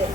it.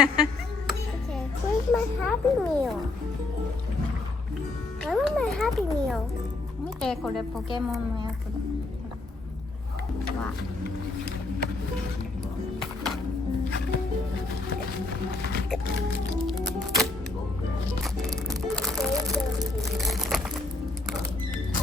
Okay, where's my Happy Meal? I want my Happy Meal. 見て、これポケモンのやつだ。ほら。わ。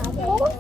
Apple?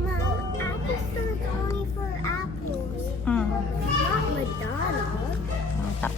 Mom, Apple Store is only for apples, うん。 not McDonald's. また。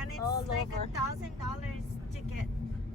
And it's All like over. $1,000 to get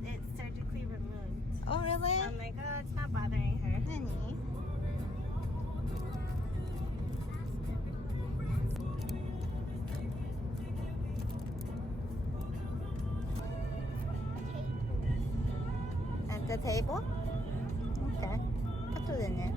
it surgically removed. Oh, really? I'm like, oh, it's not bothering her. 何？ At the table? Okay. 後でね。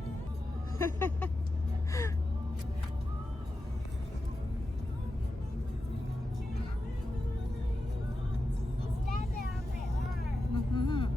Mhm.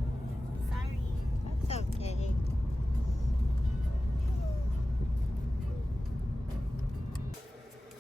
Sorry. That's okay.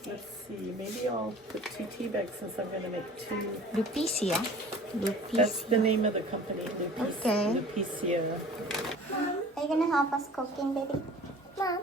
Let's see. Maybe I'll put 2 tea bags since I'm going to make 2. Lupicia. That's the name of the company. Okay. Lupicia. Are you gonna help us cooking, baby? Mom,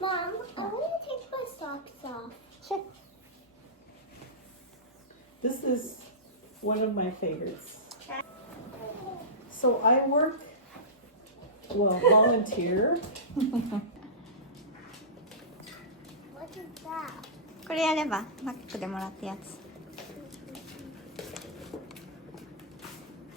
Mom, I want to take my socks off. Sure. This is one of my favorites. So I work, volunteer. What is that? これやれば、マックでもらったやつ。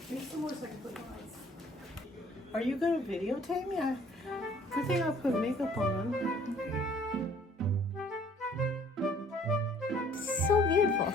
Here's some more so I can put my eyes. Are you going to videotape me? Good thing I put makeup on. So beautiful.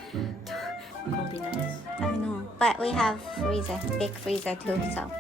It'll be nice. I know. But we have freezer, big freezer too, so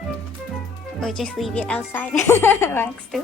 we'll just leave it outside. Wax too.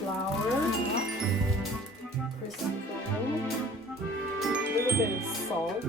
Flour. Crispy foam. A little bit of salt.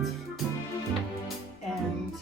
And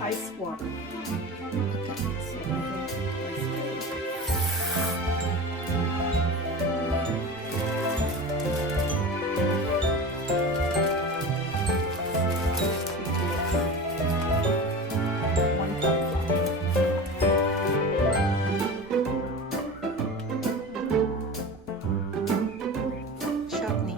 ice water. So I think that's good. One cup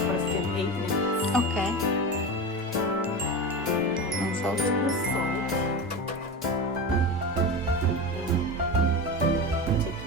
Shortening. Okay. And salt. With salt. Take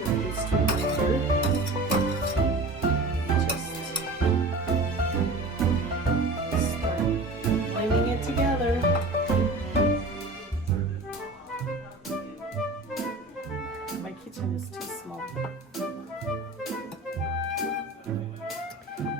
kitchen is too small.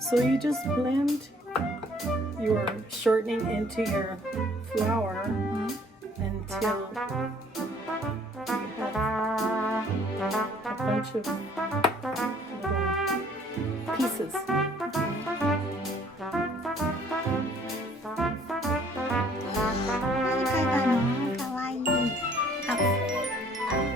So you just blend your shortening into your flour until you have a bunch of little pieces.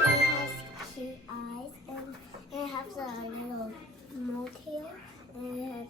It has 2 eyes and it has a little motail and it has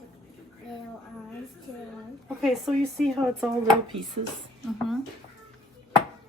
little eyes too. Okay, so you see how it's all little pieces?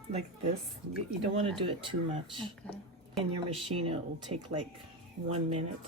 Like this. You don't want to do it too much. Okay. In your machine, it will take like 1 minute.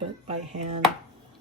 But by hand,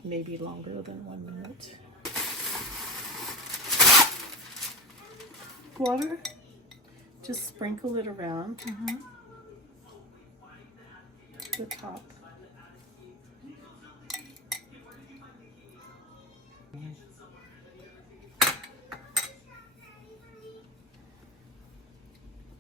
maybe longer than 1 minute. Water, just sprinkle it around the top.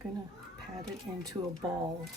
Gonna pat it into a ball.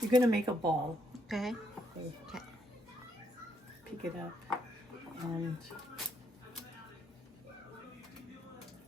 You're gonna make a ball. Okay. Okay. Pick it up and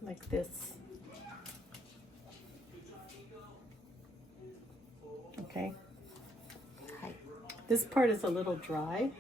like this. Okay. This part is a little dry.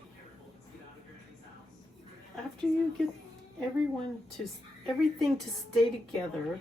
After you get everything to stay together,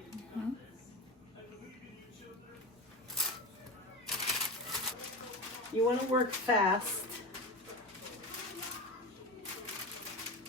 you want to work fast,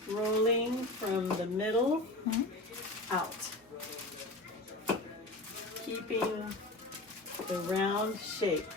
rolling from the middle out, keeping the round shape.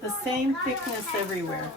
The same thickness everywhere.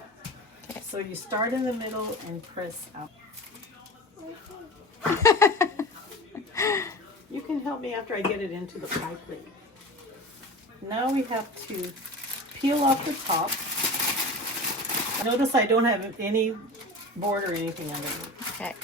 So you start in the middle and press out. You can help me after I get it into the pie plate. Now we have to peel off the top. Notice I don't have any board or anything underneath. Okay.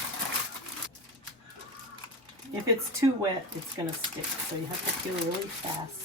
If it's too wet, it's going to stick. So you have to peel really fast.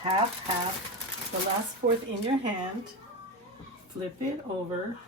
Half. The last fourth in your hand. Flip it over.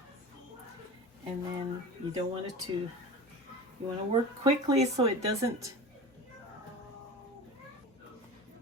And then you don't want it to, you want to work quickly so it doesn't.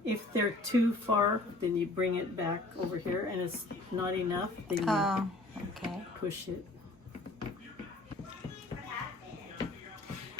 If they're too far, then you bring it back over here, and it's not enough, then you okay. push it.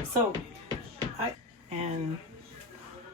So, and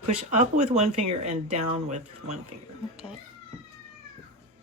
push up with one finger and down with one finger. Okay.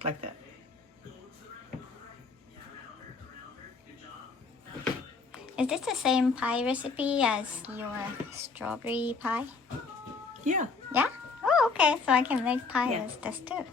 Like that. Is this the same pie recipe as your strawberry pie? Yeah. Yeah? Oh, okay. So I can make pie Yeah. with this too.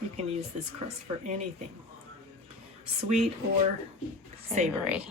You can use this crust for anything. Sweet or savory.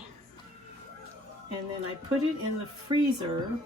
And then I put it in the freezer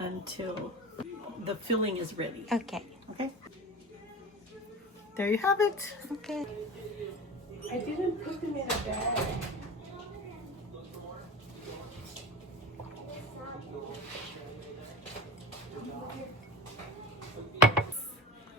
until the filling is ready. Okay. Okay? There you have it. Okay. I didn't put them in a bag.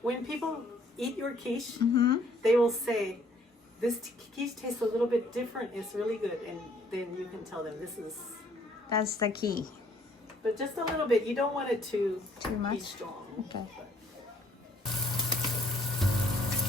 When people eat your quiche, they will say, this quiche tastes a little bit different. It's really good. And then you can tell them this is... That's the key. But just a little bit. You don't want it to Too much? be strong. Okay.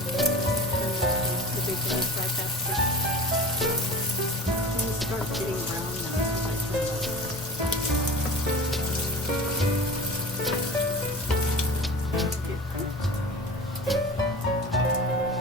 The bacon is right after. When it starts getting brown now, I turn it on.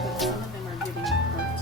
But some of them are getting burnt.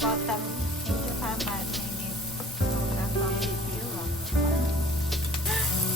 bought them in Japan, but maybe they're from Europe.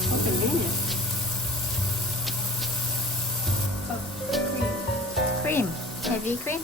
How convenient. Oh, cream. Cream. Heavy cream.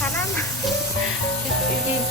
Kanan.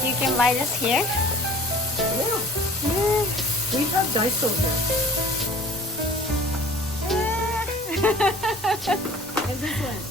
You can buy this here. Yeah. We have Daiso here. And this one.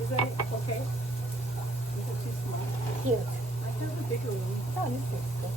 Is that okay? Is it too small? Cute. I have a bigger one. Oh, this is good.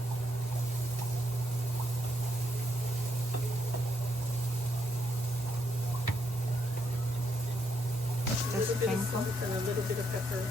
A little bit of salt and a little bit of pepper.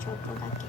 Chocolateだけ.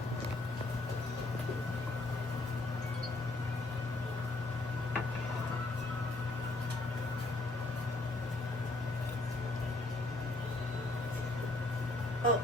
Oh,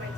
my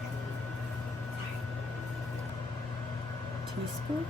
teaspoon?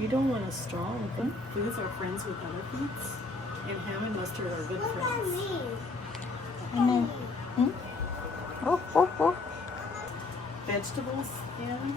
You don't want a straw with them. Foods are friends with other foods. And ham and mustard are good What does that friends. mean? And then, oh. Vegetables, and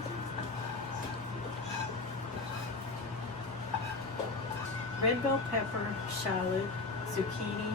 red bell pepper, shallot, zucchini,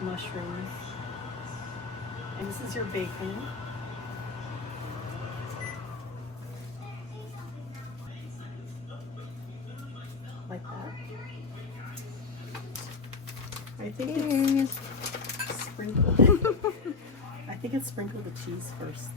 mushrooms. And this is your bacon. Like that. I think it's sprinkled. I think it's sprinkled the cheese first.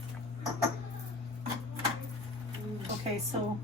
Okay, so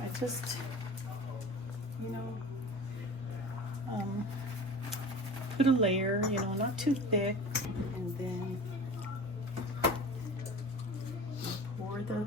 I just, put a layer, not too thick, and then pour the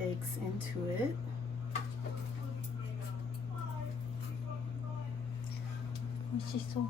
eggs into it. Oishishou.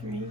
Three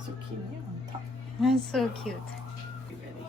zucchini on top. That's so cute. Be ready.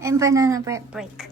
And banana bread break.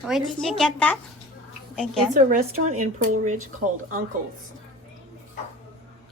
Where did you get that? Again? It's a restaurant in Pearl Ridge called Uncle's.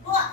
What?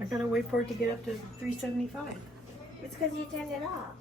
I gotta wait for it to get up to 375. It's because you turned it off.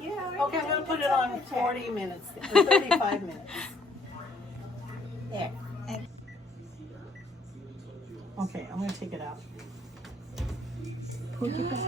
Okay, I'm gonna put it on 40 minutes, or 35 minutes. There. Okay, I'm gonna take it out. Put it back.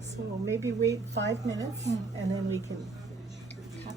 So maybe wait 5 minutes, and then we can cut.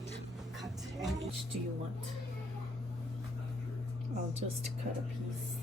And each do you want? I'll just cut a piece.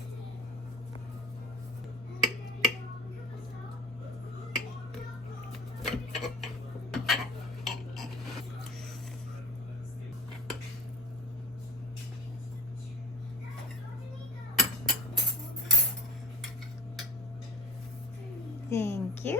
Thank you.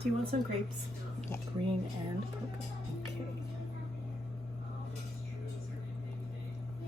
Do you want some grapes? Yeah. Green and purple. Okay.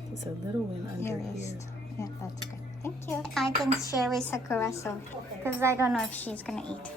There's a little one under Here here. is. Yeah, that's good. Thank you. I can share with Sakura so because I don't know if she's gonna eat.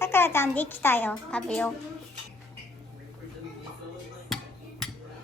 Sakura ちゃんできたよ。食べよう。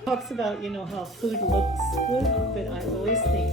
Talks about, you know, how food looks good, but I always think,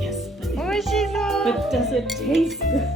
yes, but, 美味しそう。 but does it taste good?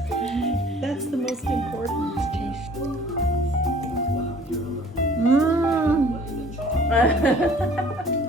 That's the most important.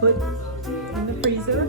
Put in the freezer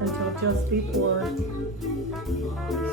until just before.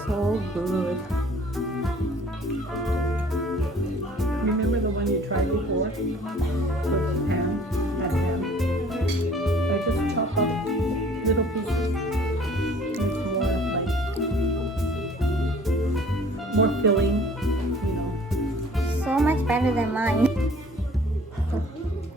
So good. Remember the one you tried before? With the ham? That ham? I just chop up little pieces. It's more like more filling, you know. So much better than mine.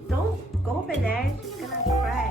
Don't go over there. She's gonna cry.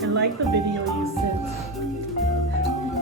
I like the video you sent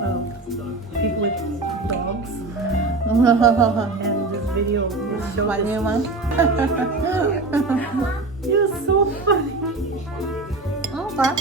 of people with dogs. And this video will show Funny this. one. You're so funny. Okay.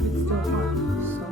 It's still hot. So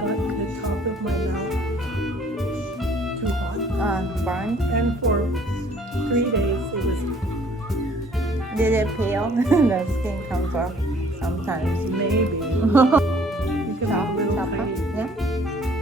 got the top of my mouth too hot. Burn. And for 3 days it was Did it peel? The skin comes off sometimes. maybe. You can Chop, have little chop, tiny, yeah.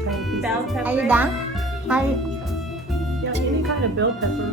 tiny pieces. Bell pepper. Are you done? Yeah, any kind of bell pepper.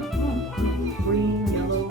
Green, yellow.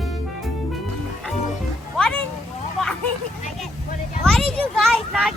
Why did you guys not?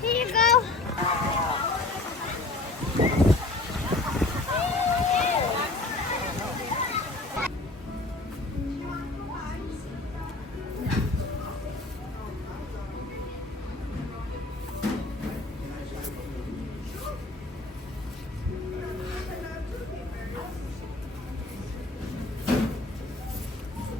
Here you go.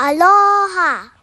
Aloha.